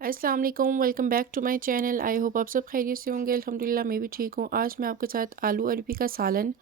अस्सलाम वालेकुम, welcome back to my channel. I hope आप सब खैरियत से होंगे। अल्हम्दुलिल्लाह मैं भी ठीक हूँ। आज मैं आपके साथ आलू अरबी का सालन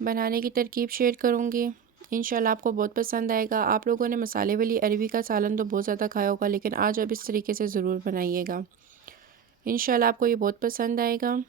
बनाने की तरकीब शेयर करूँगी। इंशाल्लाह आपको बहुत पसंद आएगा। आप लोगों ने मसाले वाली अरबी का सालन तो बहुत ज़्यादा खाया होगा, लेकिन आज आप इस तरीके से ज़रूर बनाइएगा। इंशाल्लाह आपको ये बहुत पसंद आएगा।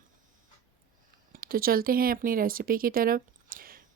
तो चलते हैं अपनी रेसिपी की तरफ।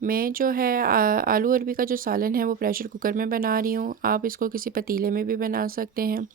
मैं जो है आलू अरबी का जो सालन है वो प्रेशर कुकर में बना रही हूँ। आप इसको किसी पतीले में भी बना सकते हैं।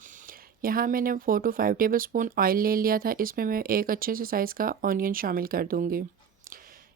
यहाँ मैंने 4 to 5 टेबल स्पून ऑयल ले लिया था। इसमें मैं एक अच्छे से साइज़ का ऑनियन शामिल कर दूँगी।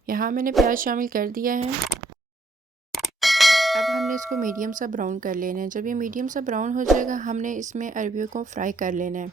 यहाँ मैंने प्याज शामिल कर दिया है। अब हमने इसको मीडियम सा ब्राउन कर लेना है। जब ये मीडियम सा ब्राउन हो जाएगा, हमने इसमें अरबियों को फ्राई कर लेना है।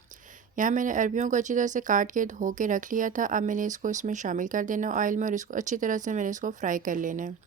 यहाँ मैंने अरबियों को अच्छी तरह से काट के धो के रख लिया था। अब मैंने इसको इसमें शामिल कर देना ऑयल में और इसको अच्छी तरह से मैंने इसको फ्राई कर लेना है।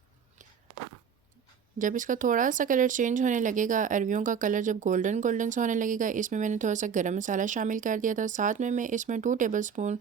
जब इसका थोड़ा सा कलर चेंज होने लगेगा, अरबियों का कलर जब गोल्डन गोल्डन सा होने लगेगा, इसमें मैंने थोड़ा सा गरम मसाला शामिल कर दिया था। साथ में मैं इसमें 2 टेबल स्पून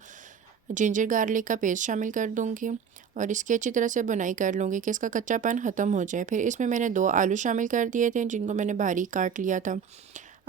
जिंजर गार्लिक का पेस्ट शामिल कर दूंगी और इसकी अच्छी तरह से बुनाई कर लूँगी कि इसका कच्चापन ख़त्म हो जाए। फिर इसमें मैंने 2 आलू शामिल कर दिए थे, जिनको मैंने बारीक काट लिया था।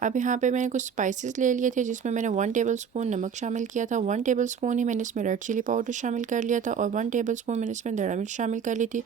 अब यहाँ पे मैंने कुछ स्पाइसेस ले लिए थे, जिसमें मैंने 1 टेबल स्पून नमक शामिल किया था। 1 टेबल स्पून ही मैंने इसमें रेड चिली पाउडर शामिल कर लिया था और 1 टेबल स्पून मैंने इसमें दड़ा मिर्च शामिल कर ली थी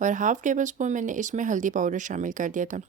और हाफ़ टेबल स्पून मैंने इसमें हल्दी पाउडर शामिल कर दिया था।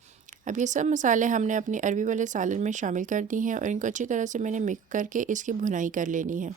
अब ये सब मसाले हमने अपनी अरबी वाले सालन में शामिल कर दी हैं और इनको अच्छी तरह से मैंने मिक्स करके इसकी भुनाई कर लेनी है।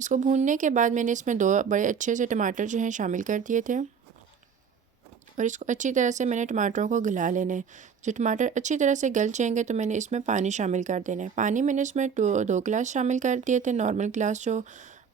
इसको भूनने के बाद मैंने इसमें 2 बड़े अच्छे से टमाटर जो हैं शामिल कर दिए थे और इसको अच्छी तरह से मैंने टमाटरों को गला लेना है। जो टमाटर अच्छी तरह से गल जाएंगे तो मैंने इसमें पानी शामिल कर देना है। पानी मैंने इसमें 2 गिलास शामिल कर दिए थे। नॉर्मल गिलास जो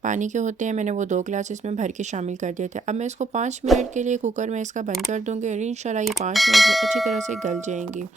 पानी के होते हैं, मैंने वो 2 गिलास इसमें भर के शामिल कर दिए थे। अब मैं इसको 5 मिनट के लिए कुकर में इसका बंद कर दूँगी और इंशाल्लाह ये 5 मिनट में अच्छी तरह से गल जाएंगी।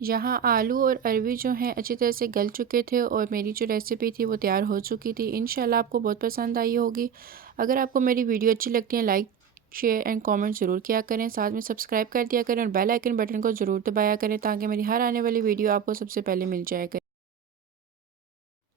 यहाँ आलू और अरबी जो हैं अच्छी तरह से गल चुके थे और मेरी जो रेसिपी थी वो तैयार हो चुकी थी। इंशाल्लाह आपको बहुत पसंद आई होगी। अगर आपको मेरी वीडियो अच्छी लगती है, लाइक शेयर एंड कमेंट ज़रूर किया करें। साथ में सब्सक्राइब कर दिया करें और बेल आइकन बटन को ज़रूर दबाया करें, ताकि मेरी हर आने वाली वीडियो आपको सबसे पहले मिल जाया करे।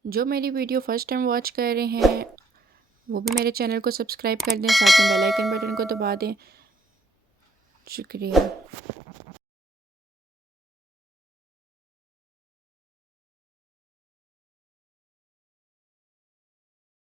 जो मेरी वीडियो फ़र्स्ट टाइम वॉच कर रहे हैं, वो भी मेरे चैनल को सब्सक्राइब कर दें, साथ में बेल आइकन बटन को दबा दें। शुक्रिया।